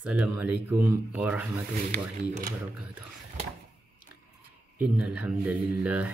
Assalamualaikum warahmatullahi wabarakatuh. Innal hamdalillah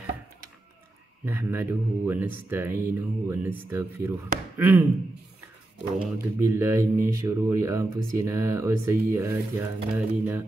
nahmaduhu wa nasta'inuhu wa nastaghfiruh. Wa a'udzu billahi min syururi anfusina wa sayyiati a'malina.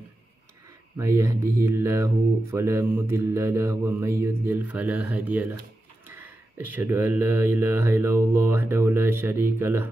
May yahdihillahu fala mudilla lahu wa may yudlil fala hadiyalah. Asyhadu an la ilaha illallah wahdahu la syarika lah.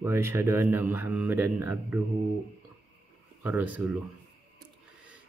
Wa asyhadu anna Muhammadan abduhu wa rasuluh.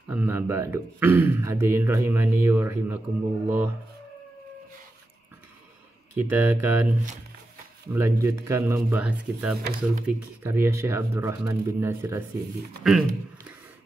Amma ba'du. Hadirin rahimani wa rahimakumullah. Kita akan melanjutkan membahas kitab Ushul Fiqh karya Syekh Abdurrahman bin Nasir As-Sa'di.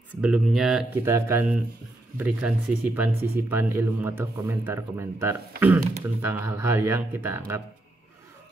Sebelumnya kita akan berikan sisipan-sisipan ilmu atau komentar-komentar tentang hal-hal yang kita anggap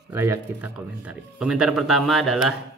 layak kita komentari. Komentar pertama adalah,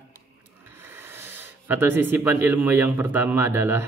atau sisipan ilmu yang pertama adalah,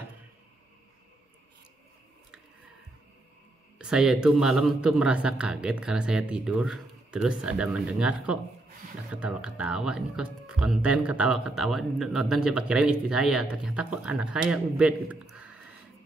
saya itu malam tuh merasa kaget karena saya tidur, terus ada mendengar kok ada ketawa-ketawa, ini kok konten ketawa-ketawa, nonton siapa, kirain istri saya, ternyata kok anak saya Ubed gitu.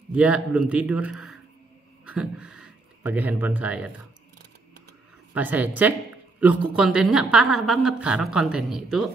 Dia belum tidur pakai handphone saya tuh. Pas saya cek, loh kok kontennya parah banget, karena kontennya itu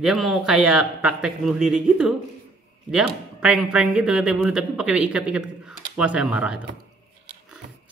dia mau kayak praktek bunuh diri gitu, dia prank gitu, katanya bunuh, tapi pakai ikat-ikat. Wah, saya marah itu,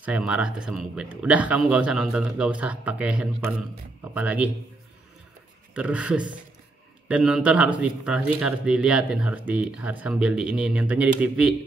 saya marah tuh sama Ubed. Udah, kamu gak usah nonton, gak usah pakai handphone apa lagi. Terus dan nonton harus diperhatikan, harus diliatin, harus sambil di ini, nontonnya di TV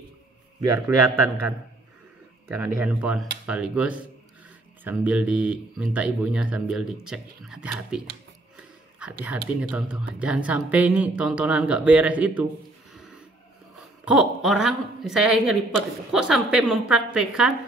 biar kelihatan kan, jangan di handphone. Sekaligus sambil diminta ibunya, sambil dicek. Hati-hati nih tontonan, jangan sampai ini tontonan gak beres itu. Kok orang, saya ini report itu, kok sampai mempraktekkan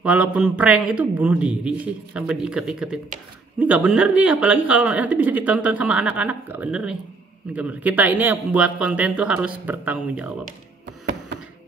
walaupun prank itu bunuh diri sih, sampai diikat-ikatin. Ini gak bener nih, apalagi kalau nanti bisa ditonton sama anak-anak, gak bener nih. Ini gak bener. Kita ini buat konten tuh harus bertanggung jawab.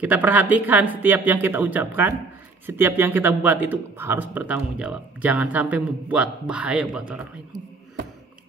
Kita perhatikan setiap yang kita ucapkan, setiap yang kita buat itu harus bertanggung jawab. Jangan sampai membuat bahaya buat orang lain.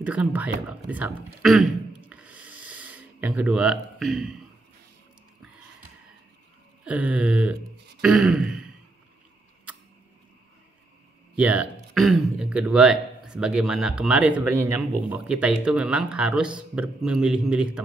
Itu kan bahaya banget di sana. Yang kedua, yang kedua, sebagaimana kemarin sebenarnya nyambung, bahwa kita itu memang harus memilih-milih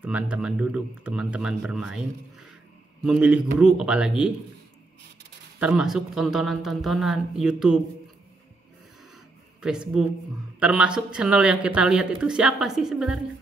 teman-teman duduk, teman-teman bermain, memilih guru, apalagi termasuk tontonan-tontonan YouTube, Facebook, termasuk channel yang kita lihat itu siapa sih sebenarnya.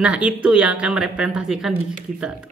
Nah, itu yang akan merepresentasikan diri kita.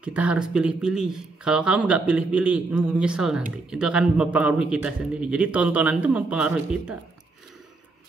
Kita harus pilih-pilih. Kalau kamu nggak pilih-pilih, menyesal nanti. Itu akan mempengaruhi kita sendiri. Jadi tontonan itu mempengaruhi kita.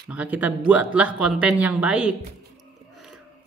Maka kita buatlah konten yang baik.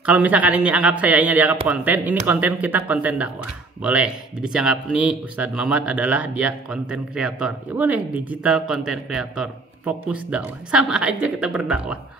Kalau misalkan ini anggap saya ini dianggap konten, ini konten kita konten dakwah, boleh. Jadi dianggap nih Ustadz Muhammad adalah dia konten kreator, ya boleh, digital konten kreator, fokus dakwah, sama aja kita berdakwah,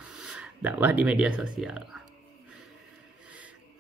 dakwah di media sosial.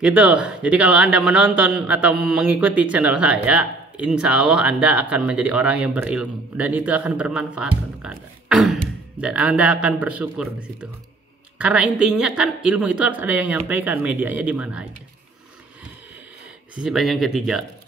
Gitu. Jadi kalau Anda menonton atau mengikuti channel saya, insya Allah Anda akan menjadi orang yang berilmu, dan itu akan bermanfaat untuk Anda. Dan Anda akan bersyukur di situ. Karena intinya kan ilmu itu harus ada yang nyampaikan, medianya di mana aja. Sisi yang ketiga,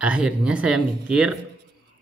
akhirnya saya mikir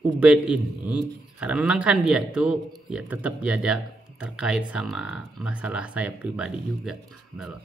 Ubed ini, karena memang kan dia itu ya tetap ada terkait sama masalah saya pribadi juga, bahwa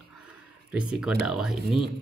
risiko dakwah ini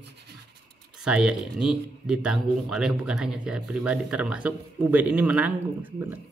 saya ini ditanggung oleh bukan hanya saya pribadi, termasuk Ubed ini menanggung sebenarnya.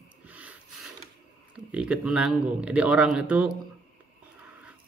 Ikut menanggung. Jadi orang itu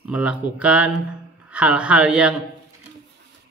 melakukan hal-hal yang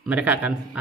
mereka akan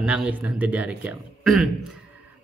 nangis nanti di hari kiamat.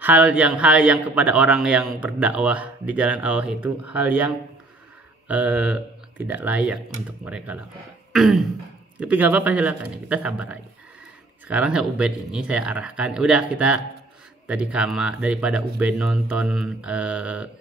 hal yang kepada orang yang berdakwah di jalan Allah itu hal yang tidak layak untuk mereka lakukan. Tapi nggak apa-apa, silakan, kita sabar aja. Sekarang saya Ubed ini saya arahkan, udah kita tadi daripada Ubed nonton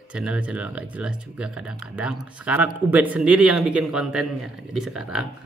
channel-channel nggak jelas juga kadang-kadang, sekarang Ubed sendiri yang bikin kontennya. Jadi sekarang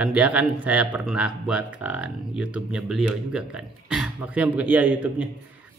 kan dia kan, saya pernah buatkan YouTube-nya beliau juga kan. Maksudnya bukan YouTube-nya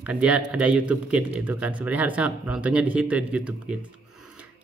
kan, dia ada YouTube Kids itu kan, sebenarnya harusnya nontonnya di situ, di YouTube Kids.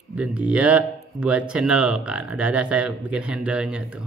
Dan dia buat channel kan, ada saya bikin handle-nya tuh.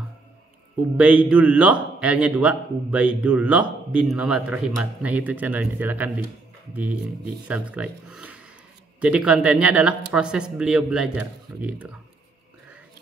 Ubaidullah, L-nya 2, Ubaidullah bin Muhammad Rohimat. Nah, itu channelnya, silakan di subscribe. Jadi kontennya adalah proses beliau belajar begitu.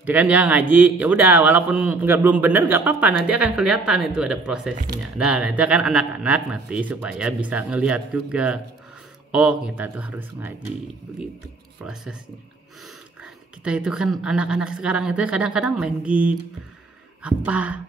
Jadi kan dia ngaji, ya udah walaupun belum bener gak apa-apa, nanti akan kelihatan itu ada prosesnya. Nah, itu kan anak-anak nanti supaya bisa ngelihat juga. Oh, kita tuh harus ngaji begitu prosesnya. Kita itu kan anak-anak sekarang itu kadang-kadang main game. Apa?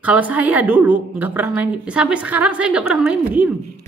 Kalau saya dulu nggak pernah main game. Sampai sekarang saya nggak pernah main game.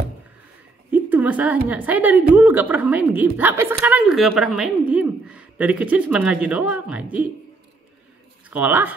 Itu masalahnya. Saya dari dulu nggak pernah main game. Sampai sekarang juga nggak pernah main game. Dari kecil cuma ngaji doang, ngaji. Sekolah.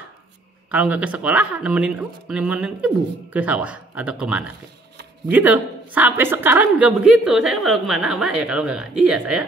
Kalau nggak ke sekolah, nemenin ibu ke sawah atau kemana kayak. Begitu. Sampai sekarang juga begitu. Saya kalau kemana, ya kalau nggak ngaji ya saya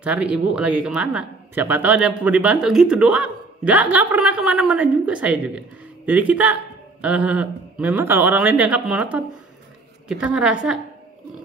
cari ibu lagi kemana. Siapa tahu ada yang perlu dibantu gitu doang. Gak pernah kemana-mana juga saya juga. Jadi kita memang kalau orang lain dianggap monoton, kita ngerasa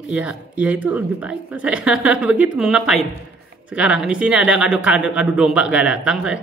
ya itu lebih baik lah saya. Begitu mau ngapain? Sekarang di sini ada yang adu domba gak datang saya.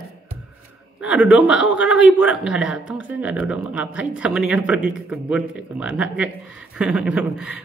Nah, adu domba karena hiburan gak datang saya, nggak ada domba, ngapain? Saya mendingan pergi ke kebun kayak kemana kayak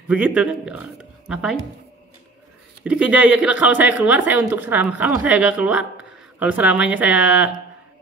begitu kan, ngapain? Jadi kejadian kalau saya keluar saya untuk ceramah. Kalau saya gak keluar, kalau ceramahnya saya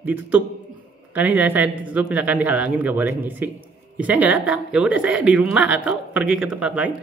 ditutup, karena saya ditutup misalkan dihalangin gak boleh ngisi, saya nggak datang. Ya udah saya di rumah atau pergi ke tempat lain.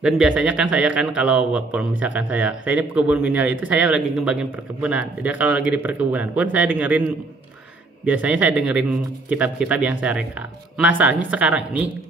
Dan biasanya kan saya kan kalau misalkan saya ini pekebun milenial itu saya lagi ngembangin perkebunan. Jadi kalau lagi di perkebunan pun biasanya saya dengerin kitab-kitab yang saya rekam. Masalahnya sekarang ini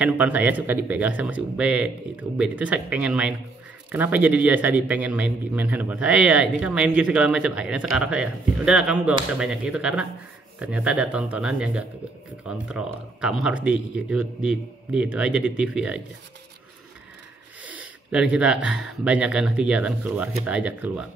handphone saya suka dipegang sama si Ubed. Ubed itu saya pengen main. Kenapa jadi biasa pengen main handphone saya? Ini kan main game segala macam. Akhirnya sekarang saya, udahlah kamu gak usah banyak itu karena ternyata ada tontonan yang gak kekontrol. Kamu harus di itu aja, di TV aja. Dan kita banyakkan kegiatan keluar, kita ajak keluar.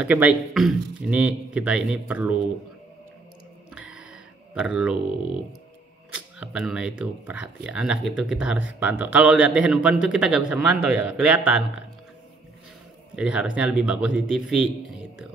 Oke, baik. Kita perlu perhatian. Anak itu kita harus pantau. Kalau lihat di handphone itu kita gak bisa mantau ya, kelihatan kan. Jadi harusnya lebih bagus di TV gitu.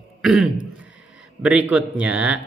Berikutnya,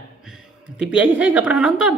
TV aja saya gak pernah nonton.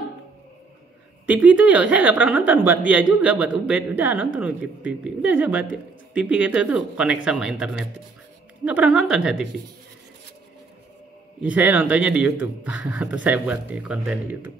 TV itu ya saya gak pernah nonton, buat dia juga, buat Ubed udah nonton TV. Udah saya buat TV itu connect sama internet. Gak pernah nonton saya TV. Saya nontonnya di YouTube atau saya buat konten di YouTube.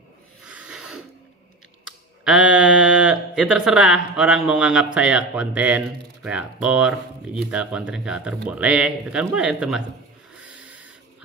Ya terserah orang mau nganggap saya konten kreator, digital konten kreator boleh, itu kan boleh termasuk.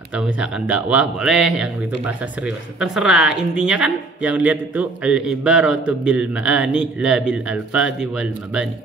Atau misalkan dakwah boleh, yang itu bahasa serius. Terserah, intinya kan yang lihat itu al-ibaratu bil ma'ani la bil alfadi wal mabani.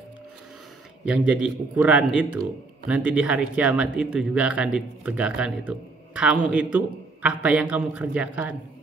Yang jadi ukuran itu nanti di hari kiamat itu juga akan ditegakkan itu. Kamu itu apa yang kamu kerjakan?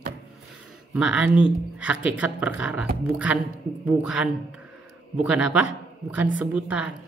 Ma'ani, hakikat perkara, bukan apa? Bukan sebutan.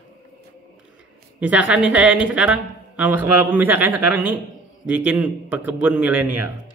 Misalkan nih saya sekarang, walaupun misalkan sekarang nih bikin pekebun milenial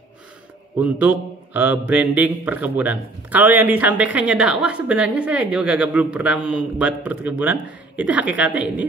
untuk branding perkebunan. Kalau yang disampaikannya dakwah, sebenarnya saya juga belum pernah membuat perkebunan, itu hakikatnya ini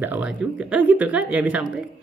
dakwah juga, gitu kan yang disampaikan.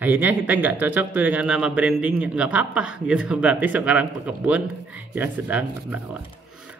Akhirnya kita nggak cocok tuh dengan nama brandingnya, nggak apa-apa gitu. Berarti seorang pekebun yang sedang berdakwah,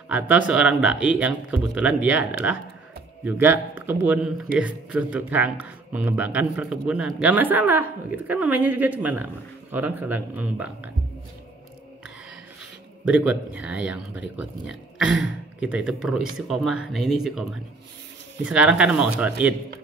atau seorang dai yang kebetulan dia adalah juga pekebun gitu, tukang mengembangkan perkebunan, nggak masalah gitu kan, namanya juga cuma nama, orang sedang mengembangkan. Berikutnya kita itu perlu istiqomah. Nah, ini istiqomah nih. Ini sekarang kan mau sholat Id,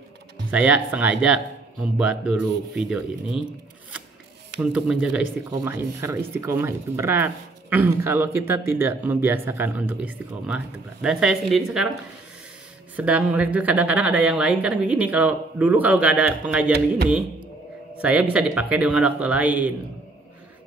saya sengaja membuat dulu video ini untuk menjaga istiqomah ini, karena istiqomah itu berat. Kalau kita tidak membiasakan untuk istiqomah itu berat. Dan saya sendiri sekarang sedang kadang-kadang ada yang lain, karena begini, kalau dulu kalau gak ada pengajian gini saya bisa dipakai dengan waktu lain.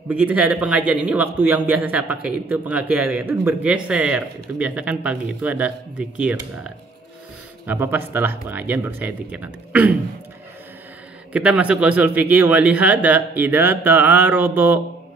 Begitu saya ada pengajian ini, waktu yang biasa saya pakai itu pengajian itu bergeser. Itu biasa kan pagi itu ada zikir kan. Gak apa-apa, setelah pengajian baru saya zikir nanti. Kita masuk ke usul fikih. Walihada idza ta'arada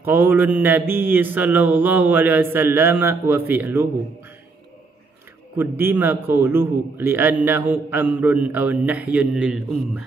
qaulun nabiy sallallahu alaihi wasallam wa fi'luhu quddima qauluhu li'annahu amrun aw nahyun lil ummah.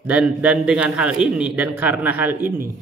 Dan dengan hal ini, dan karena hal ini,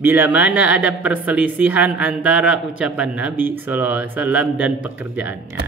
bila mana ada perselisihan antara ucapan Nabi SAW dan pekerjaannya,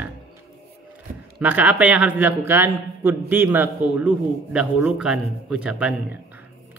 maka apa yang harus dilakukan? Quddima qauluhu, dahulukan ucapannya.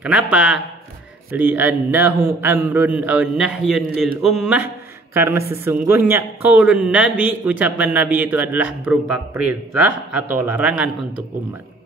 Kenapa? Li'annahu amrun aw nahyun lil ummah, karena sesungguhnya qaulun Nabi, ucapan Nabi itu adalah berupa perintah atau larangan untuk umat.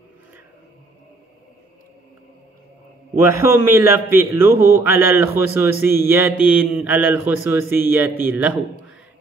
Wa humila fi'luhu alal khususiyatin khususiyati lahu,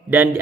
dan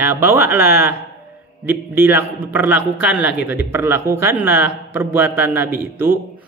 diperlakukanlah perbuatan Nabi itu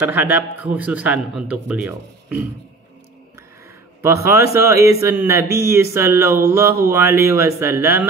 terhadap kekhususan untuk beliau. Fa khasaisun Nabi sallallahu alaihi wasallam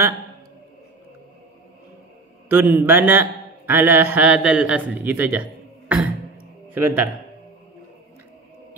tunbana ala hadal asli. Gitu aja. Sebentar.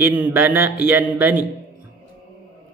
In bana yan bani,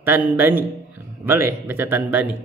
tan bani, boleh baca tan bani.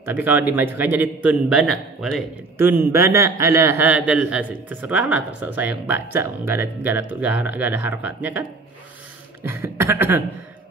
Tapi kalau dimajukan jadi tun bana, boleh. Tun bana ala hadal asli. Terserahlah, terserah saya yang baca, nggak ada harokatnya kan.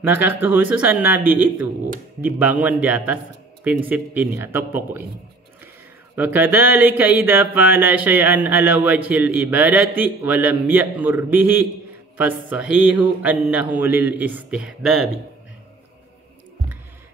Maka kekhususan Nabi itu dibangun di atas prinsip ini atau pokok ini. Wa kadzalika idza fa'ala syai'an ala wajhil ibadati wa lam ya'mur bihi fas-sahihu annahu lil istihbab.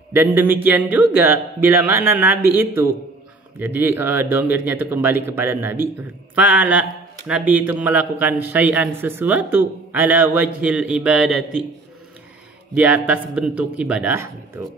Dan demikian juga bila mana Nabi itu, jadi domirnya itu kembali kepada Nabi, fa'ala, Nabi itu melakukan syai'an sesuatu ala wajhil ibadati, di atas bentuk ibadah gitu.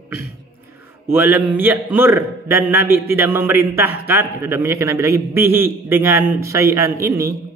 Walam ya'mur, dan Nabi tidak memerintahkan, itu namanya Nabi lagi bihi, dengan syai'an ini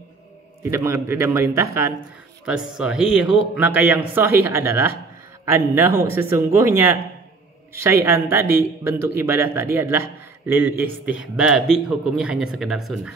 tidak memerintahkan. Fas-sahihu, maka yang sahih adalah annahu, sesungguhnya syai'an tadi, bentuk ibadah tadi adalah lil istihbabi, hukumnya hanya sekedar sunnah.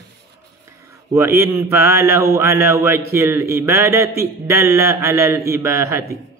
Wa in fa'alahu ala wajhil ibadati dalla alal ibahati.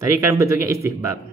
Tadi kan bentuknya istihbab.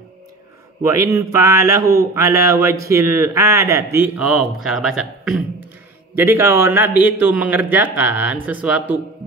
Wa in fa'alahu ala wajhil adati. Oh, salah baca. Jadi kalau Nabi itu mengerjakan sesuatu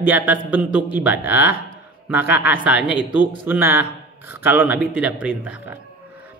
di atas bentuk ibadah, maka asalnya itu sunnah kalau Nabi tidak perintahkan.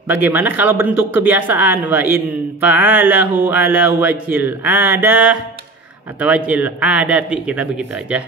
Bagaimana kalau bentuk kebiasaan? Wa in fa'alahu ala wajhil adah atau wajhil adati, kita begitu aja.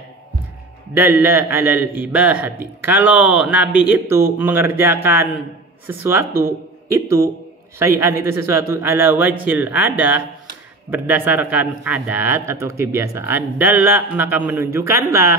Dalla alal ibahati. Kalau Nabi itu mengerjakan sesuatu itu, syai'an itu sesuatu ala wajhil adah, berdasarkan adat atau kebiasaan, dalla, maka menunjukkanlah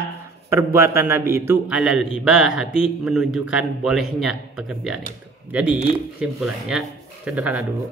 perbuatan Nabi itu alal ibahati, menunjukkan bolehnya pekerjaan itu. Jadi simpulannya sederhana dulu.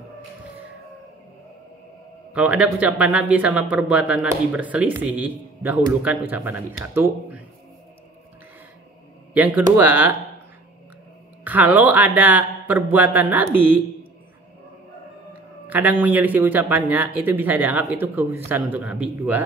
Kalau ada ucapan Nabi sama perbuatan Nabi berselisih, dahulukan ucapan Nabi. Satu. Yang kedua, kalau ada perbuatan Nabi kadang menyelisih ucapannya, itu bisa dianggap itu kekhususan untuk Nabi. Dua.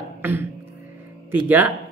Tiga,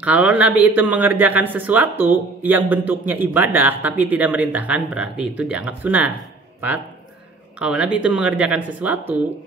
kalau Nabi itu mengerjakan sesuatu yang bentuknya ibadah tapi tidak merintahkan, berarti itu dianggap sunnah. Empat, kalau Nabi itu mengerjakan sesuatu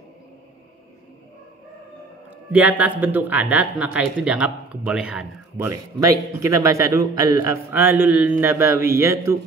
di atas bentuk adat, maka itu dianggap kebolehan. Boleh. Baik, kita baca dulu al-af'alul nabawiyatu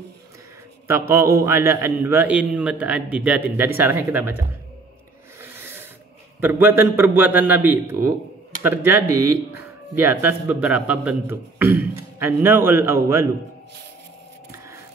taqa'u ala anwa'in muta'addidatin. Dari sarahnya kita baca. Perbuatan-perbuatan Nabi itu terjadi di atas beberapa bentuk. An-naw'ul awwalu.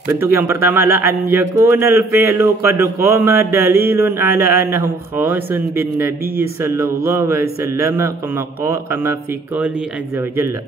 Bentuk yang pertama la an yakunal fi'lu qad qama dalilun ala annahu khasun bin nabiy sallallahu alaihi wasallam kama fi qouli azza wa jalla.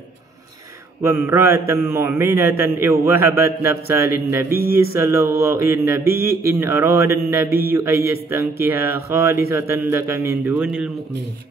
Wa imra'atan mu'minatan aw wahabat nafsa lin nabiy sallallahu alaihi nabiy in arada an-nabiy ay yastankiha khalisatan laka min dunil mu'minin.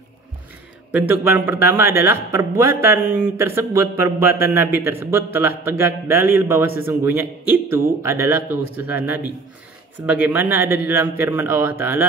Bentuk yang pertama adalah perbuatan Nabi tersebut telah tegak dalil bahwa sesungguhnya itu adalah kekhususan Nabi. Sebagaimana ada di dalam firman Allah Ta'ala,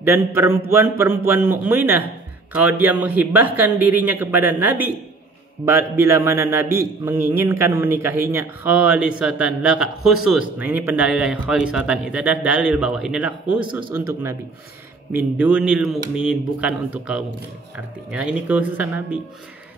dan perempuan-perempuan mukminah, kalau dia menghibahkan dirinya kepada Nabi, bila mana Nabi menginginkan menikahinya khalisatan laka, khusus. Nah ini pendalilannya, khalisatan itu adalah dalil bahwa inilah khusus untuk Nabi, min dunil mu'minin, bukan untuk kaum mukmin. Artinya ini kekhususan Nabi.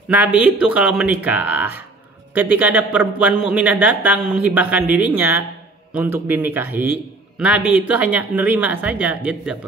Nabi itu kalau menikah, ketika ada perempuan mukminah datang menghibahkan dirinya untuk dinikahi, Nabi itu hanya nerima saja, dia tidak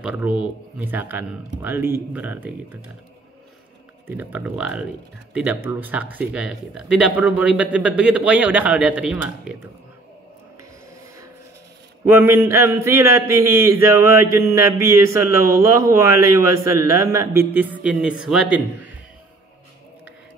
perlu misalkan wali, berarti gitu kan. Tidak perlu wali, tidak perlu saksi kayak kita, tidak perlu beribet-ibet begitu, pokoknya udah kalau dia terima gitu. Wa min amthilatihi zawajun Nabi sallallahu alaihi wasallam bitis'in niswatin.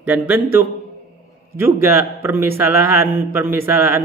Dan bentuk juga permisalahan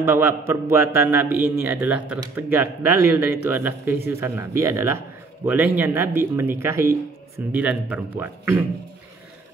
bahwa perbuatan Nabi ini adalah tertegak dalil, dan itu adalah kekhususan Nabi, adalah bolehnya Nabi menikahi 9 perempuan.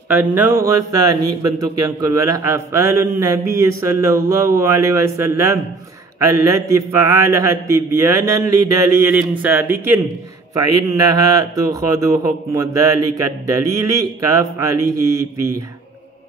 An-naw'u tsani, bentuk yang kedua adalah af'alun Nabi sallallahu alaihi wasallam allati fa'alaha tibyanan lidalilin sabiqin fa innaha tukhadhu hukmu dzalika ad-dalili kaf'alihi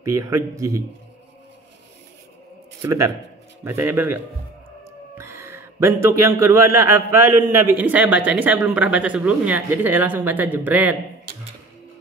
fi hujjihi. Sebentar, bacanya benar enggak? Bentuk yang kedua adalah af'alun Nabi. Ini saya baca, ini saya belum pernah baca sebelumnya, jadi saya langsung baca jebret.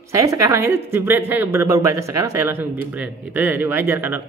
Saya sekarang ini jebret, saya baru baca sekarang, saya langsung jebret. Itu jadi wajar kalau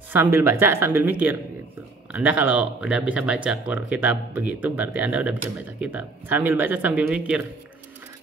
sambil baca sambil mikir gitu. Anda kalau udah bisa baca kitab begitu, berarti Anda udah bisa baca kitab. Sambil baca sambil mikir.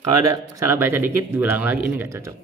Kalau ada salah baca dikit, diulang lagi, ini nggak cocok.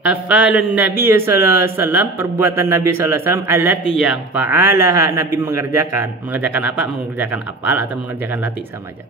Af'alun Nabi sallallahu alaihi wasallam, perbuatan Nabi sallallahu alaihi wasallam allati yang fa'alaha, Nabi mengerjakan apa? Mengerjakan apal atau mengerjakan lati, sama aja.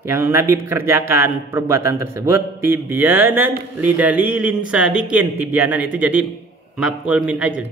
Yang Nabi kerjakan perbuatan tersebut tibyanan lidalilin sabiqin. Tibyanan itu jadi maf'ul min ajli,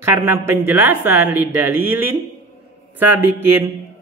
karena penjelasan lidalilin sabiqin.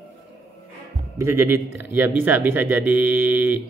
Bisa jadi ya bisa jadi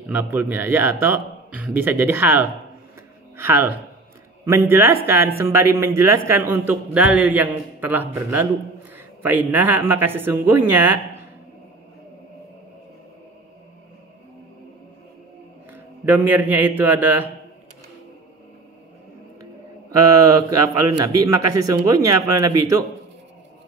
maf'ul min aja, atau bisa jadi hal menjelaskan, sembari menjelaskan untuk dalil yang telah berlalu. Fa innaha, maka sesungguhnya domirnya itu adalah ke af'alun Nabi, maka sesungguhnya af'alun Nabi itu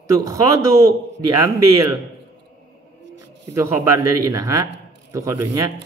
tukhadu, diambil. Itu khobar dari inaha, tukhadunya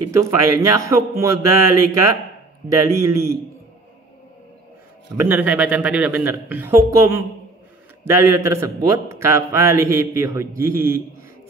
itu failnya hukmu dzalika dalili. Benar, saya baca tadi udah benar. Hukum dalil tersebut kafalihi fi hujjihi,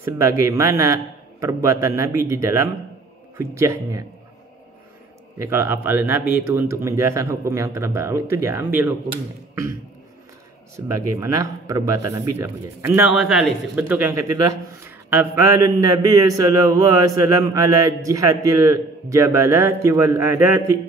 sebagaimana perbuatan Nabi di dalam hujjahnya. Jadi kalau af'al Nabi itu untuk menjelaskan hukum yang terbaru, itu diambil hukumnya. Sebagaimana perbuatan Nabi dalam hujjah. An-naw'u tsalits, bentuk yang ketiga, af'alun Nabi sallallahu alaihi wasallam ala jihatil jabalati wal adati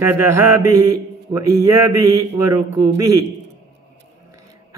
kadhahabihi wa iyabihi wa rukubihi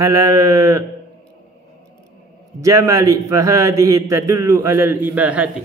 alal jamali, fahadihi tadullu alal ibahati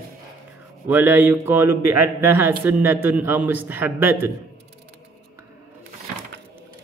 wa la yuqalu bi annaha sunnatun aw mustahabbatun.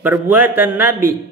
Perbuatan Nabi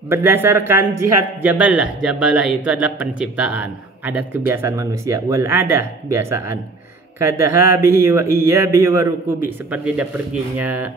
berdasarkan jihad jabalah. Jabalah itu adalah penciptaan, adat kebiasaan manusia. Wal adah, kebiasaan. Kadahabihi wa iyabihi wa rukubi, seperti dia perginya,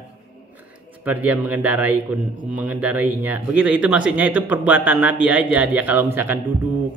seperti dia mengendarainya. Begitu, itu maksudnya itu perbuatan Nabi aja. Dia kalau misalkan duduk,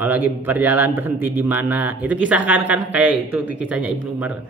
kalau lagi berjalan berhenti di mana, itu kisahkan kan, kayak itu kisahnya Ibnu Umar.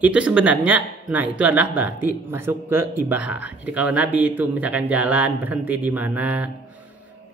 Itu sebenarnya, nah itu adalah berarti masuk ke ibahah. Jadi kalau Nabi itu misalkan jalan berhenti di mana,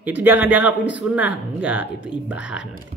itu jangan dianggap ini sunnah, enggak, itu ibahah nanti.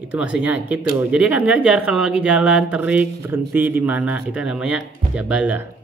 Itu maksudnya gitu. Jadi kan wajar kalau lagi jalan terik berhenti di mana, itu namanya jabalah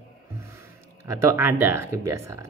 atau ada kebiasaan.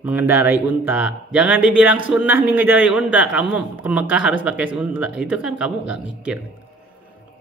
Mengendarai unta, jangan dibilang sunnah nih ngejarai unta, kamu ke Mekah harus pakai unta, itu kan kamu nggak mikir.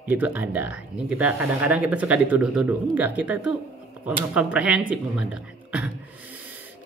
Itu ada. Ini kita kadang-kadang kita suka dituduh-tuduh, enggak, kita itu komprehensif memandang.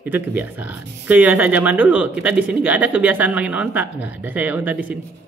Itu kebiasaan zaman dulu. Kita di sini nggak ada kebiasaan main unta, nggak ada saya unta di sini.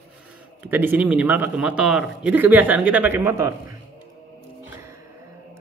Kita di sini minimal pakai motor. Itu kebiasaan kita pakai motor.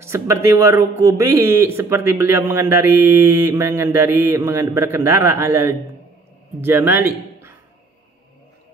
Seperti warukubihi, seperti beliau berkendara alal jamali,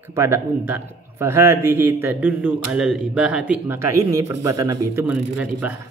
kepada unta. Fahadihi tadullu alal ibahati, maka ini perbuatan Nabi itu menunjukkan ibahah.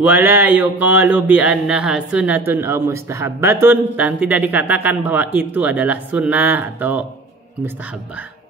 Wala yuqalu bi annaha sunnatun aw mustahabbatun, dan tidak dikatakan bahwa itu adalah sunnah atau mustahabbah.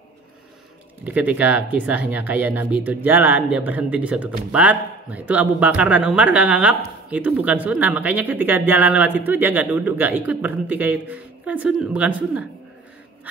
Jadi ketika kisahnya kayak Nabi itu jalan, dia berhenti di satu tempat, nah itu Abu Bakar dan Umar gak nganggap itu bukan sunnah, makanya ketika jalan lewat situ dia gak duduk, gak ikut berhenti kayak itu, kan bukan sunnah.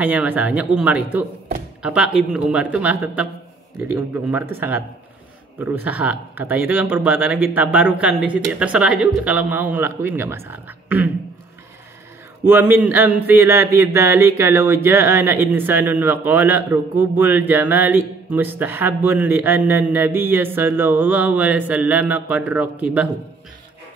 Hanya masalahnya Umar itu Ibnu Umar itu malah tetap, jadi Ibnu Umar itu sangat berusaha, katanya itu kan perbuatan Nabi tabarukan di situ, ya terserah juga kalau mau ngelakuin gak masalah. Wa min amthilati dzalika law ja'ana insanun wa qala rukubul jamali mustahabun li anna an-nabiy sallallahu alaihi wasallam qad raqibahu.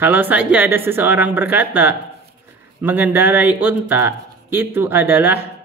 Kalau saja ada seseorang berkata mengendarai unta itu adalah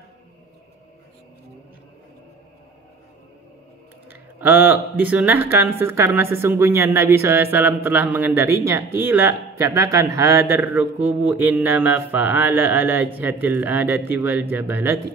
disunahkan karena sesungguhnya Nabi SAW telah mengendarinya. Ila, katakan hadar rukubu innama fa'ala ala jihatil adati wal jabalati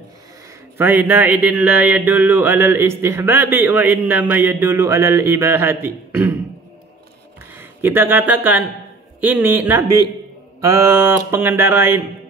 fahina idin la yadullu alal istihbabi wa innama yadullu alal ibahati. Kita katakan ini Nabi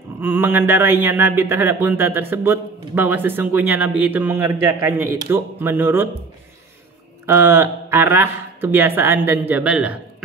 mengendarainya Nabi terhadap unta tersebut, bahwa sesungguhnya Nabi itu mengerjakannya itu menurut arah kebiasaan dan jabalah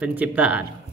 penciptaan,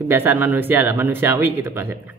kebiasaan manusia lah, manusiawi gitu konsepnya.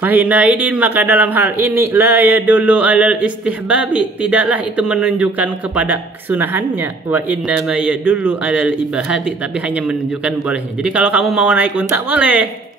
Fahinaidin, maka dalam hal ini la yadullu alal istihbabi, tidaklah itu menunjukkan kepada kesunahannya, wa innama yadullu alal ibahati, tapi hanya menunjukkan bolehnya. Jadi kalau kamu mau naik unta boleh,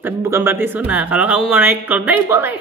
tapi bukan berarti sunnah. Kalau kamu mau naik keledai boleh,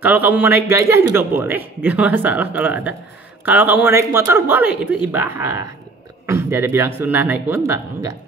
kalau kamu mau naik gajah juga boleh, gak masalah kalau ada. Kalau kamu naik motor boleh, itu ibahah gitu. Dia ada bilang sunnah naik unta, enggak.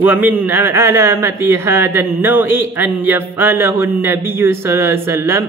Wa min alamati hadan naui an yaf'alahu an-nabiy sallallahu alaihi wasallam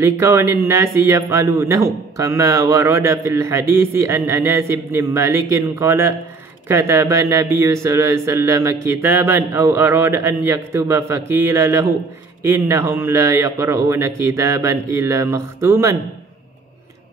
likaunin nasi yaf'alunahu kama warada fil hadisi an Anas bin Malik qala kataba an-nabiy sallallahu alaihi wasallam kitaban aw arada an yaktuba faqila lahu innahum la yaqra'una kitaban illa makhtuman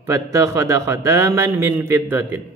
fattakhadha khataman min fiddatin.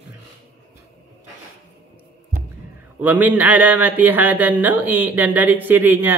Wa min alamati hadan naui, dan dari cirinya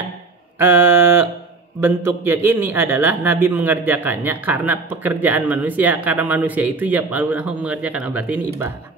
bentuknya ini adalah Nabi mengerjakannya karena pekerjaan manusia, karena manusia itu ya mengerjakan, berarti ini ibah.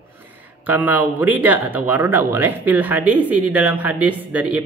Kama wurida atau waroda boleh fil hadis, di dalam hadis dari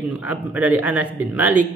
Anas bin Malik,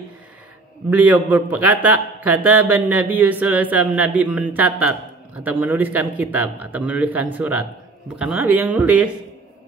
beliau berkata, kata Nabi sallallahu alaihi wasallam, Nabi mencatat atau menuliskan kitab atau menuliskan surat. Bukan Nabi yang nulis,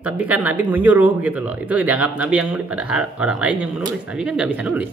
tapi kan Nabi menyuruh gitu loh. Itu dianggap Nabi yang nulis, padahal orang lain yang menulis. Nabi kan nggak bisa nulis,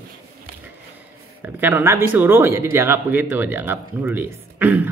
tapi karena Nabi suruh jadi dianggap begitu, dianggap nulis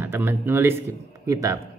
atau menulis kitab.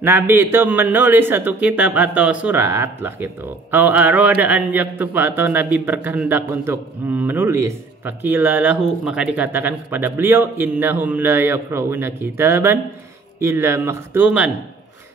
Nabi itu menulis satu kitab atau surat lah gitu. Au arada an yaktuba, atau Nabi berkehendak untuk menulis. Faqila lahu, maka dikatakan kepada beliau, innahum la yaqra'una kitaban illa makhtuman.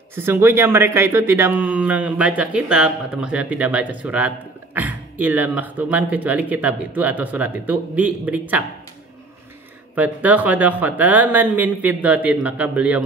Sesungguhnya mereka itu tidak membaca kitab, atau maksudnya tidak baca surat, illa makhtuman, kecuali kitab itu atau surat itu diberi cap. Fattakhadha khataman min fiddatin, maka beliau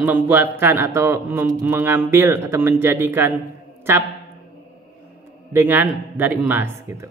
membuatkan atau mengambil atau menjadikan cap dari emas gitu.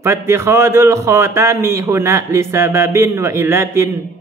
Fattikhadul khatami huna lisababin wa ilatin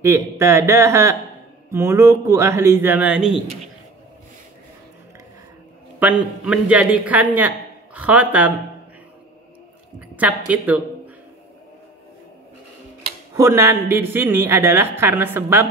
i'tadaha muluku ahli zamani. Menjadikannya khatam, cap itu, hunan di sini adalah karena sebab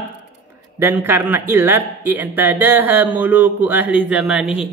dan karena ilat, i'tadaha muluku ahli zamanihi,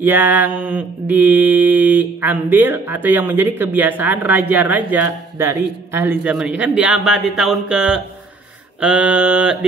yang diambil atau yang menjadi kebiasaan raja-raja dari ahli zaman ini. Kan di abad di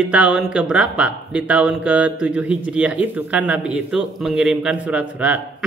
tahun ke berapa? Di tahun ke-7 Hijriah itu kan Nabi itu mengirimkan surat-surat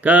ke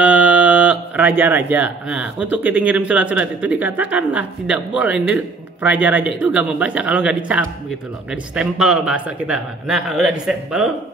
raja-raja. Nah, untuk kita ngirim surat-surat itu dikatakanlah tidak boleh, ini raja-raja itu gak membaca kalau gak dicap gitu loh, gak distempel bahasa kita. Nah, kalau udah distempel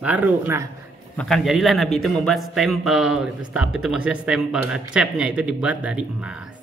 baru. Nah, Maka jadilah Nabi itu membuat stempel gitu. Stap itu maksudnya stempel. Nah, capnya itu dibuat dari emas.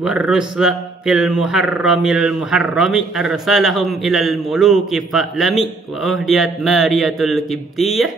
Warrusla fil muharrami arsalahum ilal muluki fa'lami wa uhdiyat mariyatul kibtiyah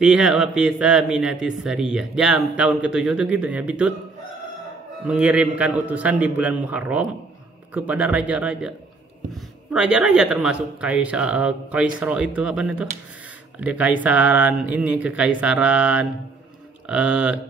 fiha wa fi thaminatis sariyah. Dia tahun ke-7 itu gitu ya, Bitut mengirimkan utusan di bulan Muharram kepada raja-raja. Raja-raja termasuk Kaisro itu apa itu? Ada kekaisaran ini, kekaisaran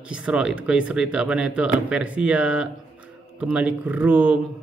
Kisro itu apa itu? Persia, kembali ke Rum,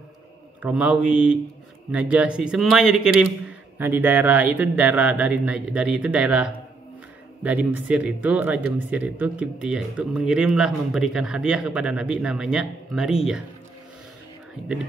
Romawi, Najasyi, semuanya dikirim. Nah, di daerah itu dari Mesir itu, Raja Mesir itu Kiptia itu memberikan hadiah kepada Nabi namanya Maria. Itu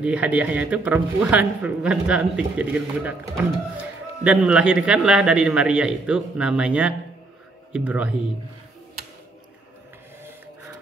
di hadiahnya itu perempuan cantik jadi budak. Dan melahirkanlah dari Maria itu namanya Ibrahim.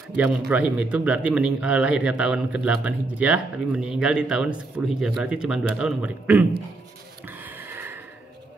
Yang Ibrahim itu berarti lahirnya tahun ke-8 Hijriah, tapi meninggal di tahun 10 Hijriah, berarti cuma 2 tahun umurnya.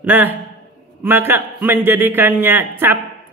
Nah, maka menjadikannya cap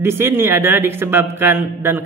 di sini adalah disebabkan dan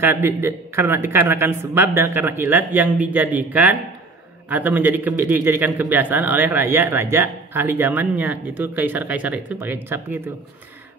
dikarenakan sebab dan karena ilat yang dijadikan atau dijadikan kebiasaan oleh raja ahli zamannya, itu kaisar-kaisar itu pakai cap gitu.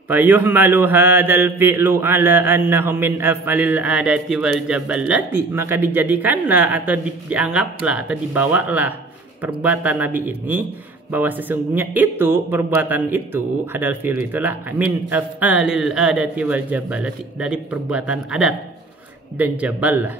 Fayuhmalu hadzal fi'lu ala annahu min af'alil adati wal jaballati, maka dijadikanlah atau dianggaplah atau dibawalah perbuatan Nabi ini bahwa sesungguhnya itu perbuatan itu hadal fi'lu itulah min af'alil adati wal jaballati, dari perbuatan adat dan jaballah.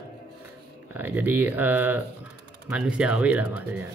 Jadi manusiawi lah maksudnya,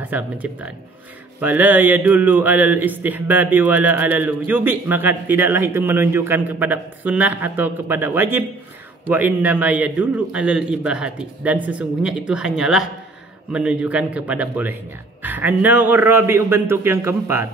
asal penciptaan. Fala yadullu alal istihbabi wala alal wujubi, maka tidaklah itu menunjukkan kepada sunnah atau kepada wajib. Wa innama yadullu alal ibahati, dan sesungguhnya itu hanyalah menunjukkan kepada bolehnya. An-naw'ur rabi'u, bentuk yang keempat.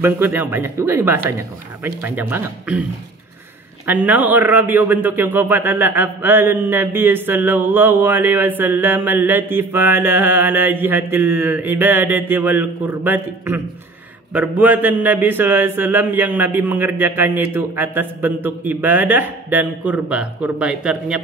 Bentuk yang banyak juga di bahasanya, apa panjang banget. An-naw'ur rabi'u, bentuk yang keempat adalah af'alun Nabi sallallahu alaihi wasallam allati fa'alaha ala jihatil ibadati wal kurbati. Perbuatan Nabi sallallahu alaihi wasallam yang Nabi mengerjakannya itu atas bentuk ibadah dan kurbah. Kurbah itu artinya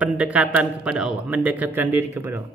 pendekatan kepada Allah, mendekatkan diri kepada Allah.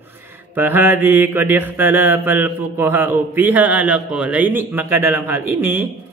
Fahadhi qad ikhtalafal fuqaha'u fiha ala qawlaini, maka dalam hal ini,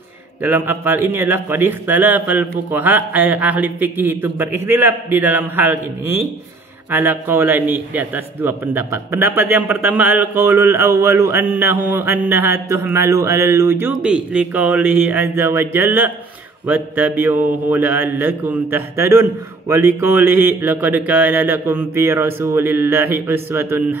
dalam afal ini adalah qad ikhtalafal fuqaha, ahli fikih itu berikhtilaf di dalam hal ini ala qaulaini, di atas dua pendapat. Pendapat yang pertama, al qaulul awwalu annaha tuhmalu alal wujubi liqaulihi azza wa jalla wattabi'uhu la'allakum tahtadun, wa liqaulihi laqad kana lakum fi rasulillahi uswatun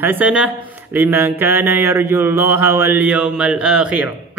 hasanah liman kana yarjullaha wal yawmal akhir.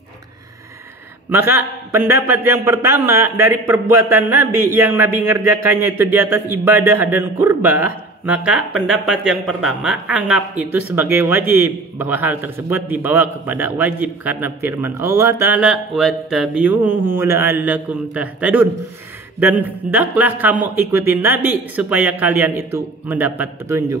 Maka pendapat yang pertama dari perbuatan Nabi yang Nabi ngerjakannya itu di atas ibadah dan kurbah, maka pendapat yang pertama anggap itu sebagai wajib, bahwa hal tersebut dibawa kepada wajib karena firman Allah Ta'ala wattabi'uhu la'allakum tahtadun, dan hendaklah kamu ikuti Nabi supaya kalian itu mendapat petunjuk.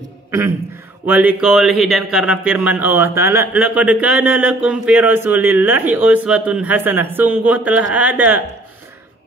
Waliqaulihi, dan karena firman Allah Ta'ala laqad kana lakum fi rasulillahi uswatun hasanah, sungguh telah ada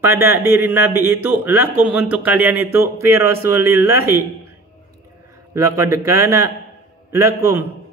pada diri Nabi itu lakum untuk kalian itu fi rasulillahi, laqad kana lakum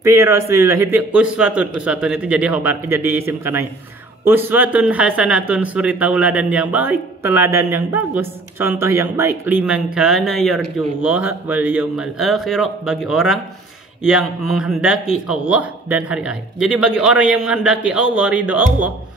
fi rasulillahi itu uswatun itu jadi khobar, jadi isim kananya. Uswatun hasanatun, suri tauladan yang baik, teladan yang bagus, contoh yang baik, liman kana yarjullaha wal yawmal akhir, bagi orang yang menghendaki Allah dan hari akhir. Jadi bagi orang yang menghendaki Allah, ridho Allah,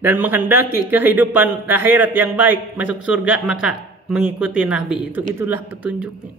dan menghendaki kehidupan akhirat yang baik, masuk surga, maka mengikuti Nabi itulah petunjuknya.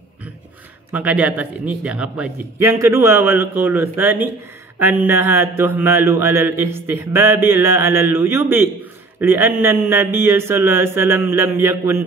Maka di atas ini dianggap wajib. Yang kedua, wal qaulu tsani annaha tuhmalu alal istihbabi la alal wujubi lianna an-nabiy sallallahu alaihi wasallam lam yakun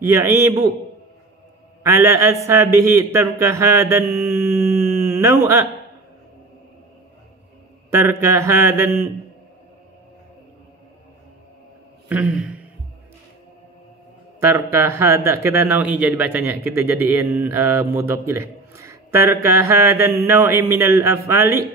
ya'ibu ala ashabihi tarka hadan naw'a tarka hadan tarka hada, kita naui jadi bacanya, kita jadiin mudhof ilaih. Tarka hadan nau'i minal af'ali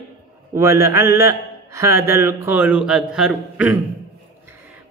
wa la'alla hadal qawlu adharu.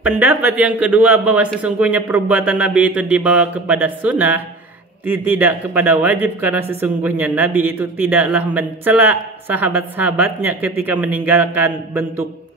Pendapat yang kedua bahwa sesungguhnya perbuatan Nabi itu dibawa kepada sunnah, tidak kepada wajib, karena sesungguhnya Nabi itu tidaklah mencela sahabat-sahabatnya ketika meninggalkan bentuk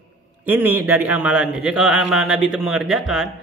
ini dari amalannya. Jadi kalau amalan Nabi itu mengerjakan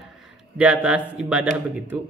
di atas ibadah begitu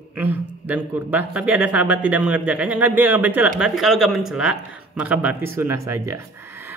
dan kurbah, tapi ada sahabat tidak mengerjakannya, Nabi nggak mencela. Berarti kalau nggak mencela, maka berarti sunnah saja.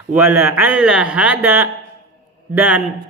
Wala alla hada, dan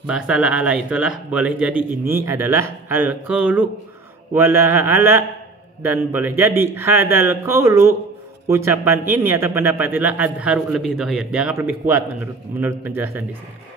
bahasa la'ala itulah boleh jadi ini adalah al qaulu, wala ala, dan boleh jadi hadal qaulu, ucapan ini atau pendapat itulah adharu, lebih dohir, dianggap lebih kuat menurut penjelasan di sini.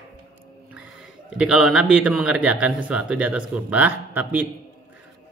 Jadi kalau Nabi itu mengerjakan sesuatu di atas kurbah tapi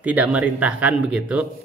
tidak merintahkan begitu,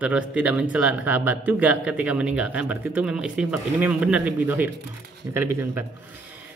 terus tidak mencela sahabat juga ketika meninggalkan, berarti itu memang istihbab. Ini memang benar lebih dohir. Ini lebih sempat.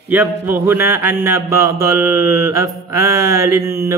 Yabhuna anna ba'dal af'alin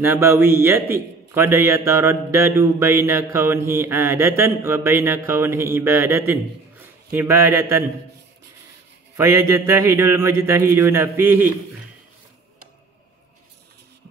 nabawiyyati qad yataraddadu baina kaunhi adatan wa baina kaunhi ibadatan fayajtahidul mujtahiduna fihi.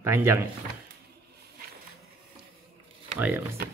Panjang ya. Oh ya, masih.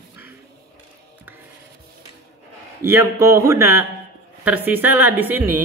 Yabqahuna, tersisalah di sini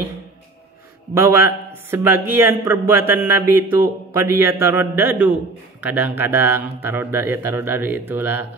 bahwa sebagian perbuatan Nabi itu qad yataraddadu, kadang-kadang taroddadu itulah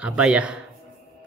apa ya?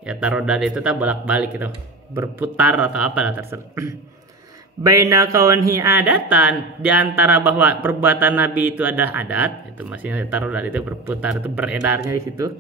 Ya taroddadu itu tak bolak-balik gitu, berputar atau apalah terserah. Baina kaunhi adatan, di antara bahwa perbuatan Nabi itu ada adat, itu maksudnya taroddadu itu berputar, itu beredarnya di situ.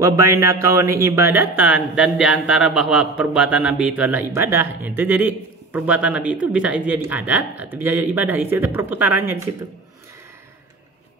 Wa baina kauni ibadatan, dan di antara bahwa perbuatan Nabi itu adalah ibadah. Itu jadi perbuatan Nabi itu bisa jadi adat atau bisa jadi ibadah. Di situ perputarannya di situ.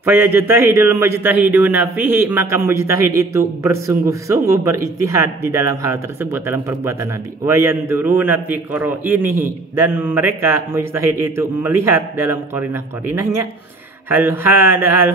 Fayajtahidul mujtahiduna fihi, maka mujtahid itu bersungguh-sungguh berijtihad di dalam hal tersebut, dalam perbuatan Nabi. Wa yanduruna fi qarainihi, dan mereka mujtahid itu melihat dalam qarinah-qarinahnya. Hal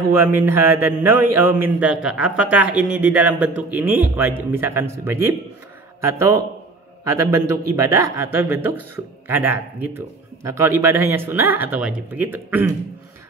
huwa min hadan nawi aw min daka, apakah ini di dalam bentuk ini wajib, misalkan wajib, atau bentuk ibadah atau bentuk adat gitu. Nah, kalau ibadahnya sunnah atau wajib begitu.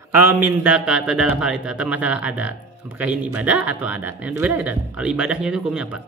Aw min daka, atau dalam hal itu, atau masalah adat, apakah ini ibadah atau adat. Yang berbeda adat. Kalau ibadahnya itu hukumnya apa?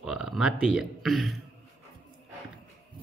Wah, mati ya.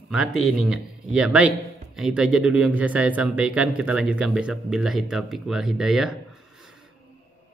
Mati ininya. Ya, baik. Itu aja dulu yang bisa saya sampaikan. Kita lanjutkan besok. Billahi taufiq wal hidayah.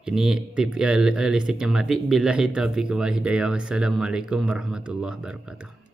Ini tip listriknya mati. Billahi taufiq wal hidayah. Wassalamualaikum warahmatullahi wabarakatuh.